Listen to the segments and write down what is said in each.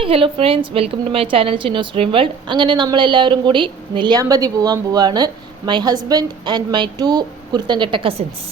Hi hello friends, welcome to my channel Chinnos dream world. അങ്ങനെ നമ്മളെല്ലാവരും കൂടി നെല്ലിയാമ്പതി പോവാണ്. മൈ ഹസ്ബൻഡ് ആൻഡ് മൈ 2 കുരുത്തംകെട്ട cousins.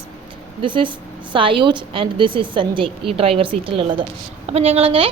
This is Sayooj and this is Sanjay, ഈ driver സീറ്റിലുള്ളത്. അപ്പം ഞങ്ങളങ്ങനെ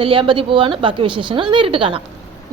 നെല്ലിയാമ്പതി പോവാണ്. ബാക്കി വിശേഷങ്ങൾ നേരിട്ട് കാണാം.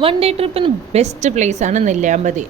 1 ഡേ ട്രിപ്പിന് ബെസ്റ്റ് പ്ലേസാണ് നെല്ലിയാമ്പതി.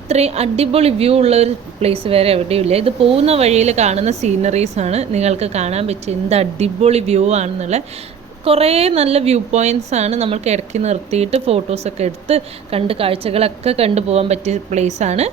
ഇത്രയും അടിപൊളി വ്യൂ ഉള്ള ഒരു പ്ലേസ് വേറെ എവിടെയുമില്ല. ഇത് പോകുന്ന വഴിയിൽ കാണുന്ന സീനറീസാണ് നിങ്ങൾക്ക് കാണാൻ പറ്റിയ എന്ത് അടിപൊളി വ്യൂ ആണെന്നുള്ള. കുറേ നല്ല വ്യൂ പോയിൻറ്റ്സ് ആണ്. നമ്മൾക്ക് ഇടയ്ക്ക് നിർത്തിയിട്ട് ഫോട്ടോസൊക്കെ എടുത്ത് കാഴ്ചകളൊക്കെ കണ്ടു പോകാൻ പറ്റിയ പ്ലേസാണ്.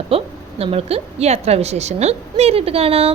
അപ്പോൾ നമ്മൾക്ക് യാത്രാവിശേഷങ്ങൾ നേരിട്ട് കാണാം.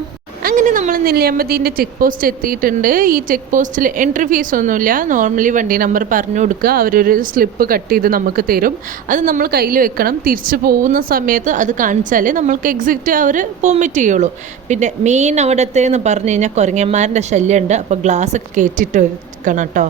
അങ്ങനെ നമ്മൾ നെല്ലിയാമ്പതിൻ്റെ ചെക്ക് പോസ്റ്റ് എത്തിയിട്ടുണ്ട്. ഈ ചെക്ക് പോസ്റ്റിൽ എൻട്രി ഫീസ് ഒന്നുമില്ല. നോർമലി വണ്ടി നമ്പർ പറഞ്ഞു കൊടുക്കുക, അവരൊരു സ്ലിപ്പ് കട്ട് ചെയ്ത് നമുക്ക് തരും. അത് നമ്മൾ കയ്യിൽ വെക്കണം. തിരിച്ചു പോകുന്ന സമയത്ത് അത് കാണിച്ചാലേ നമ്മൾക്ക് എക്സിറ്റ് അവർ പെർമിറ്റ് ചെയ്യുള്ളൂ. പിന്നെ മെയിൻ അവിടത്തെ എന്ന് പറഞ്ഞു കഴിഞ്ഞാൽ കുരങ്ങന്മാരുടെ ശല്യമുണ്ട്. അപ്പോൾ ഗ്ലാസ് ഒക്കെ കയറ്റിയിട്ട് വെക്കണം കേട്ടോ.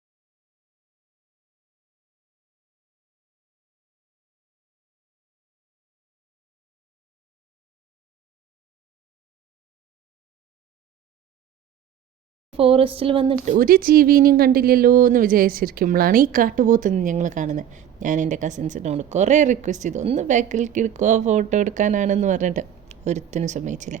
ഫോറസ്റ്റിൽ വന്നിട്ട് ഒരു ജീവിനെയും കണ്ടില്ലല്ലോ എന്ന് വിചാരിച്ചിരിക്കുമ്പോഴാണ് ഈ കാട്ടുപോത്ത് ഞങ്ങൾ കാണുന്നത്. ഞാൻ എൻ്റെ കസിൻസിനോട് കുറേ റിക്വസ്റ്റ് ചെയ്തു, ഒന്ന് ബാക്കിലേക്ക് എടുക്കുക, ഫോട്ടോ എടുക്കാനാണെന്ന് പറഞ്ഞിട്ട് ഒരുത്തിനും സമ്മതിച്ചില്ല.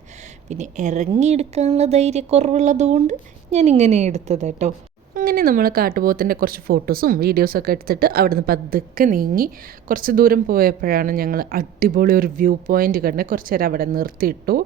പിന്നെ ഇറങ്ങിയെടുക്കാനുള്ള ധൈര്യക്കുറവുള്ളതുകൊണ്ട് ഞാൻ ഇങ്ങനെ എടുത്തത് കേട്ടോ. അങ്ങനെ നമ്മൾ കാട്ടുപോത്തിൻ്റെ കുറച്ച് ഫോട്ടോസും വീഡിയോസൊക്കെ എടുത്തിട്ട് അവിടുന്ന് പതുക്കെ നീങ്ങി കുറച്ച് ദൂരം പോയപ്പോഴാണ് ഞങ്ങൾ അടിപൊളി ഒരു വ്യൂ പോയിൻ്റ് കണ്ടത്. കുറച്ച് നേരം അവിടെ നിർത്തിയിട്ടു.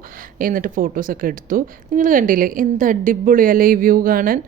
എന്നിട്ട് ഫോട്ടോസൊക്കെ എടുത്തു. നിങ്ങൾ കണ്ടില്ലേ എന്ത് അടിപൊളിയല്ലേ ഈ വ്യൂ കാണാൻ.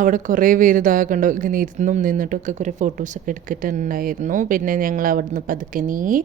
അവിടെ കുറേ പേര് ഇതാ കണ്ടോ, ഇങ്ങനെ ഇരുന്നും നിന്നിട്ടൊക്കെ കുറേ ഫോട്ടോസൊക്കെ എടുത്തിട്ടുണ്ടായിരുന്നു. പിന്നെ ഞങ്ങൾ അവിടുന്ന് പതുക്കെ നീങ്ങി.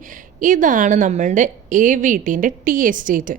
ഇതാണ് നമ്മളുടെ AVTൻ്റെ ടീ എസ്റ്റേറ്റ്.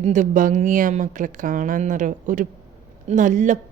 എന്ത് ഭംഗിയാണ് മക്കളെ കാണാൻ എന്നൊരു ഒരു നല്ല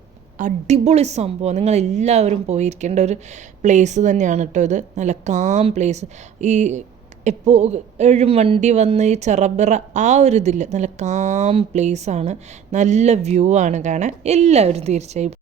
അടിപൊളി സംഭവം. നിങ്ങളെല്ലാവരും പോയിരിക്കേണ്ട ഒരു പ്ലേസ് തന്നെയാണ് കേട്ടോ ഇത്. നല്ല കാം പ്ലേസ്. ഈ എപ്പോഴും വണ്ടി വന്ന് ഈ ചെറബിറ ആ ഒരു ഇതില്ല, നല്ല കാം പ്ലേസാണ്. നല്ല വ്യൂ ആണ് കാണാൻ. എല്ലാവരും തീർച്ചയായും.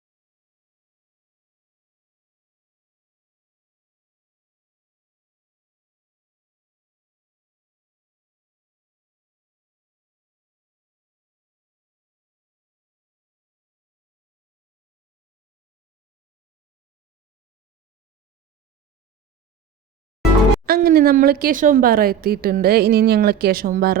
അങ്ങനെ നമ്മൾ കേശവമ്പാറ എത്തിയിട്ടുണ്ട്. ഇനി ഞങ്ങൾ കേശവമ്പാറ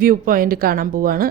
വ്യൂ പോയിൻ്റ് കാണാൻ പോവാണ്.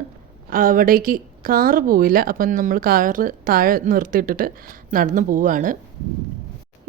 അവിടേക്ക് കാറ് പോവില്ല. അപ്പം നമ്മൾ കാറ് താഴെ നിർത്തിയിട്ടിട്ട് നടന്നു പോവാണ്.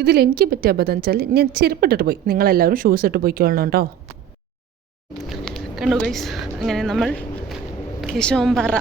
ഇതിലെനിക്ക് പറ്റിയ അബദ്ധം വെച്ചാൽ ഞാൻ ചെരുപ്പിട്ടിട്ട് പോയി. നിങ്ങളെല്ലാവരും ഷൂസ് ഇട്ട് പോയിക്കോളണം കേട്ടോ. കണ്ടോ ഗൈസ്, അങ്ങനെ നമ്മൾ കേശവമ്പാറ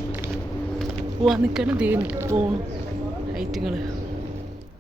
പോവാൻ നിൽക്കണം. ദേനിക്ക് പോകണം ഹൈറ്റുകൾ.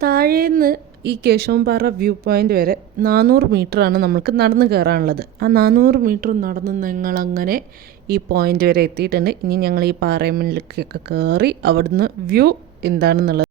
താഴേന്ന് ഈ കേശവമ്പാറ വ്യൂ പോയിൻ്റ് വരെ 400 മീറ്ററാണ് നമ്മൾക്ക് നടന്ന് കയറാനുള്ളത്. ആ 400 മീറ്റർ നടന്ന് ഞങ്ങളങ്ങനെ ഈ പോയിൻ്റ് വരെ എത്തിയിട്ടുണ്ട്. ഇനി ഞങ്ങൾ ഈ പാറയമ്മലിലേക്കൊക്കെ കയറി അവിടുന്ന് വ്യൂ എന്താണെന്നുള്ളത്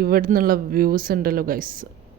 ഇവിടെ നിന്നുള്ള വ്യൂസ് ഉണ്ടല്ലോ ഗൈസ്,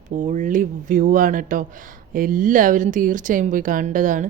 പൊള്ളി വ്യൂ ആണ് കേട്ടോ. എല്ലാവരും തീർച്ചയായും പോയി കണ്ടതാണ്.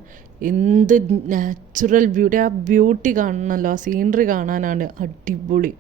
എന്ത് നാച്ചുറൽ ബ്യൂട്ടി, ആ ബ്യൂട്ടി കാണണമല്ലോ, ആ സീനറി കാണാനാണ് അടിപൊളി.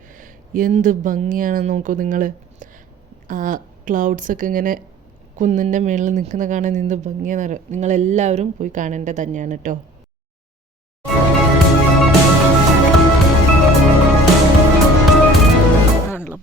എന്ത് ഭംഗിയാണെന്ന് നോക്കൂ നിങ്ങൾ. ആ ക്ലൗഡ്സൊക്കെ ഇങ്ങനെ കുന്നിൻ്റെ മുകളിൽ നിൽക്കുന്ന കാണാൻ എന്ത് ഭംഗിയാണെന്നറിയാം. നിങ്ങളെല്ലാവരും പോയി കാണേണ്ടത് തന്നെയാണ് കേട്ടോ.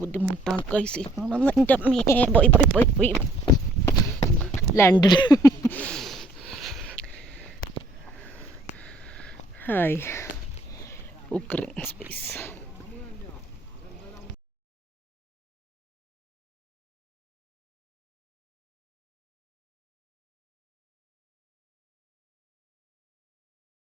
ബുദ്ധിമുട്ടാണ് കൈസി എൻ്റെ അമ്മയെ പോയി ലണ്ടൻ. Hi Ukraine space.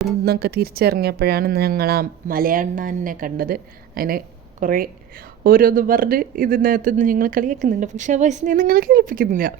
എന്നൊക്കെ തിരിച്ചിറങ്ങിയപ്പോഴാണ് ഞങ്ങൾ ആ മലയണ്ണാനെ കണ്ടത്. അതിനെ കുറേ ഓരോന്ന് പറഞ്ഞ് ഇതിനകത്ത് ഞങ്ങൾ കളിയാക്കുന്നുണ്ട്, പക്ഷേ ആ വയസ്സിനെ നിങ്ങൾ കേൾപ്പിക്കുന്നില്ല.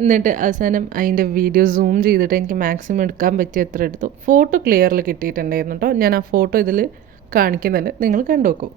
എന്നിട്ട് അവസാനം അതിൻ്റെ വീഡിയോ സൂം ചെയ്തിട്ട് എനിക്ക് മാക്സിമം എടുക്കാൻ പറ്റിയ എത്ര എടുത്തു. ഫോട്ടോ ക്ലിയറിൽ കിട്ടിയിട്ടുണ്ടായിരുന്നു കേട്ടോ. ഞാൻ ആ ഫോട്ടോ ഇതിൽ കാണിക്കുന്നുണ്ട്, നിങ്ങൾ കണ്ടു നോക്കൂ.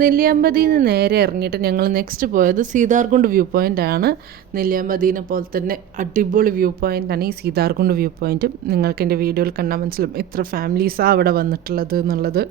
നെല്ലിയാമ്പതിയിൽ നിന്ന് നേരെ ഇറങ്ങിയിട്ട് ഞങ്ങൾ നെക്സ്റ്റ് പോയത് സീതാർകുണ്ട് വ്യൂ പോയിൻ്റ് ആണ്. നെല്ലിയാമ്പതിനെ പോലെ തന്നെ അടിപൊളി വ്യൂ പോയിൻ്റാണ് ഈ സീതാർകുണ്ട് വ്യൂ പോയിൻറ്റും. നിങ്ങൾക്ക് എൻ്റെ വീഡിയോയിൽ കണ്ടാൽ മനസ്സിലാവും എത്ര ഫാമിലീസാണ് അവിടെ വന്നിട്ടുള്ളത് എന്നുള്ളത്.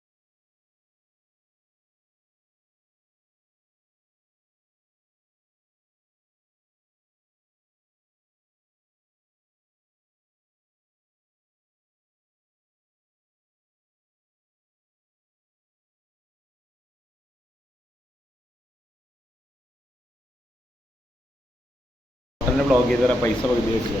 ബ്ലോഗ് ചെയ്ത് തരാൻ പൈസ പകുതി വെച്ചു.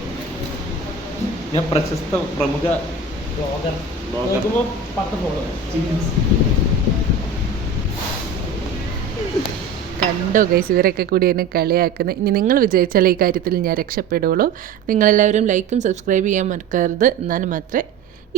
ഞാൻ പ്രശസ്ത പ്രമുഖ ബ്ലോഗർ. കണ്ടോ ഗൈസ്, ഇവരൊക്കെ കൂടി എന്നെ കളിയാക്കുന്നത്. ഇനി നിങ്ങൾ വിജയിച്ചാൽ ഈ കാര്യത്തിൽ ഞാൻ രക്ഷപ്പെടുകയുള്ളൂ. നിങ്ങളെല്ലാവരും ലൈക്കും സബ്സ്ക്രൈബ് ചെയ്യാൻ മറക്കരുത്. എന്നാലും മാത്രമേ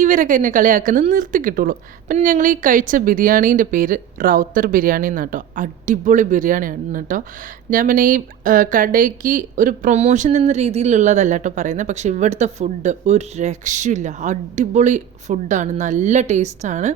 ഇവരൊക്കെ എന്നെ കളിയാക്കുന്നത് നിർത്തി കിട്ടുള്ളൂ. പിന്നെ ഞങ്ങൾ ഈ കഴിച്ച ബിരിയാണീൻ്റെ പേര് റൗത്തർ ബിരിയാണി എന്നാണ് കേട്ടോ. അടിപൊളി ബിരിയാണിയാണ് കേട്ടോ. ഞാൻ പിന്നെ ഈ കടയ്ക്ക് ഒരു പ്രൊമോഷൻ എന്ന രീതിയിലുള്ളതല്ല കേട്ടോ പറയുന്നത്. പക്ഷേ ഇവിടുത്തെ ഫുഡ് ഒരു രക്ഷയില്ല, അടിപൊളി ഫുഡാണ്, നല്ല ടേസ്റ്റാണ്.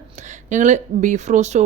ഞങ്ങൾ ബീഫ് റോസ്റ്റ്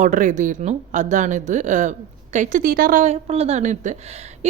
ഓർഡർ ചെയ്തിരുന്നു. അതാണിത്. കഴിച്ച് തീരാറായപ്പോഴുള്ളതാണ് ഇത്.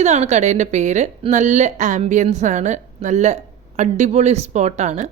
ഇതാണ് കടേൻ്റെ പേര്. നല്ല ആംബിയൻസ് ആണ്, നല്ല അടിപൊളി സ്പോട്ടാണ്.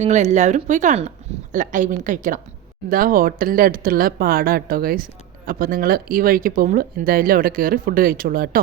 നിങ്ങളെല്ലാവരും പോയി കാണണം, അല്ല കഴിക്കണം. ഇതാ ഹോട്ടലിൻ്റെ അടുത്തുള്ള പാടാ കേട്ടോ ഗൈസ്. അപ്പോൾ നിങ്ങൾ ഈ വഴിക്ക് പോകുമ്പോൾ എന്തായാലും അവിടെ കയറി ഫുഡ് കഴിച്ചോളൂ കേട്ടോ.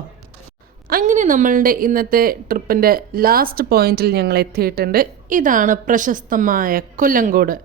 അങ്ങനെ നമ്മളുടെ ഇന്നത്തെ ട്രിപ്പിൻ്റെ ലാസ്റ്റ് പോയിന്റിൽ ഞങ്ങൾ എത്തിയിട്ടുണ്ട്. ഇതാണ് പ്രശസ്തമായ കൊല്ലങ്കോട്.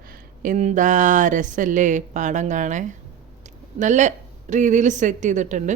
എന്താ രസമല്ലേ പാടം കാണാൻ. നല്ല രീതിയിൽ സെറ്റ് ചെയ്തിട്ടുണ്ട്.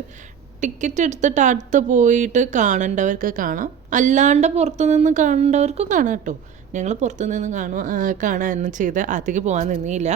ടിക്കറ്റ് എടുത്തിട്ട് അടുത്ത് പോയിട്ട് കാണേണ്ടവർക്ക് കാണാം, അല്ലാണ്ട് പുറത്തു നിന്ന് കാണേണ്ടവർക്ക് കാണാം കേട്ടോ. ഞങ്ങൾ പുറത്തു നിന്ന് കാണാനൊന്നും ചെയ്ത് അകത്തേക്ക് പോകാൻ നിന്നില്ല.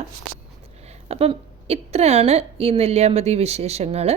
അപ്പം ഇത്രയാണ് ഈ നെല്ലിയാമ്പതി വിശേഷങ്ങൾ.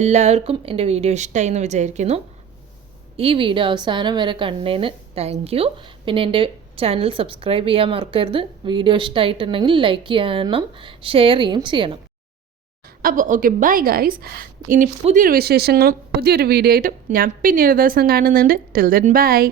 എല്ലാവർക്കും എൻ്റെ വീഡിയോ ഇഷ്ടമായി എന്ന് വിചാരിക്കുന്നു. ഈ വീഡിയോ അവസാനം വരെ കണ്ടതിന് താങ്ക് യു. പിന്നെ എൻ്റെ ചാനൽ സബ്സ്ക്രൈബ് ചെയ്യാൻ മറക്കരുത്. വീഡിയോ ഇഷ്ടമായിട്ടുണ്ടെങ്കിൽ ലൈക്ക് ചെയ്യണം, ഷെയർ ചെയ്യണം. അപ്പോൾ ഓക്കെ, ബൈ ഗൈസ്. ഇനി പുതിയൊരു വിശേഷങ്ങളും പുതിയൊരു വീഡിയോ ആയിട്ടും ഞാൻ പിന്നീട് ദിവസം കാണുന്നുണ്ട്. Till then bye.